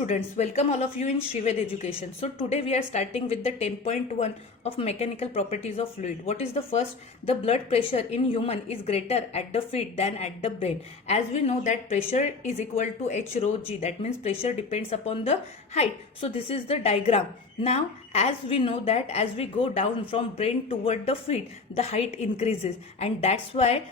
students, welcome all of you in Shrived Education. So today we are starting with the 10.1 of mechanical properties of fluid. What is the first? The blood pressure in human is greater at the feet than at the brain. As we know that pressure is equal to H rho G, that means pressure depends upon the height. So this is the diagram. Now as we know that as we go down from brain toward the feet, the height increases, and that's why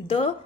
the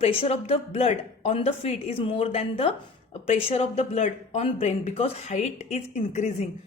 pressure of the blood on the feet is more than the pressure of the blood on brain because height is increasing.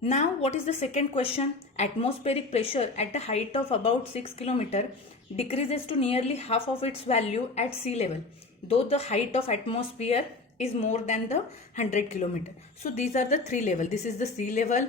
Now what is the second question? Atmospheric pressure at a height of about 6 km decreases to nearly half of its value at sea level, though the height of atmosphere is more than the 100 km. So these are the three levels. This is the sea level,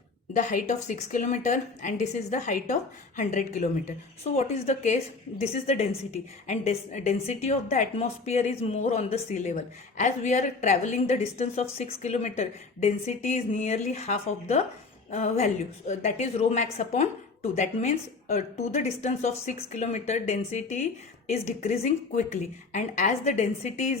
the height of 6 km, and this is the height of 100 km. So what is the case? This is the density, and density of the atmosphere is more on the sea level. As we are traveling the distance of 6 km, density is nearly half of the value, that is rho max upon 2. That means to the distance of 6 km, density is decreasing quickly, and as the density is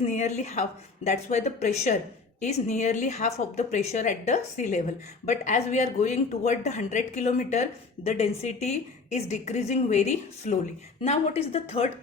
nearly half, that's why the pressure is nearly half of the pressure at the sea level. But as we are going toward the 100 km, the density is decreasing very slowly. Now what is the third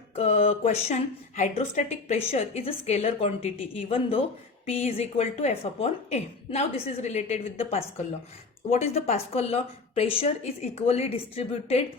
question? Hydrostatic pressure is a scalar quantity even though P is equal to F upon A. Now this is related with the Pascal law. What is the Pascal law? Pressure is equally distributed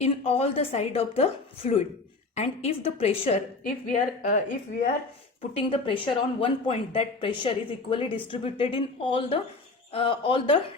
in all the side of the fluid, and if the pressure, if we are putting the pressure on one point, that pressure is equally distributed in all the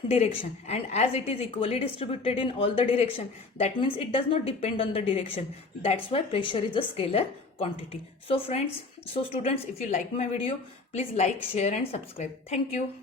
direction, and as it is equally distributed in all the direction, that means it does not depend on the direction. That's why pressure is a scalar quantity. So friends, so students, if you like my video, please like, share and subscribe. Thank you.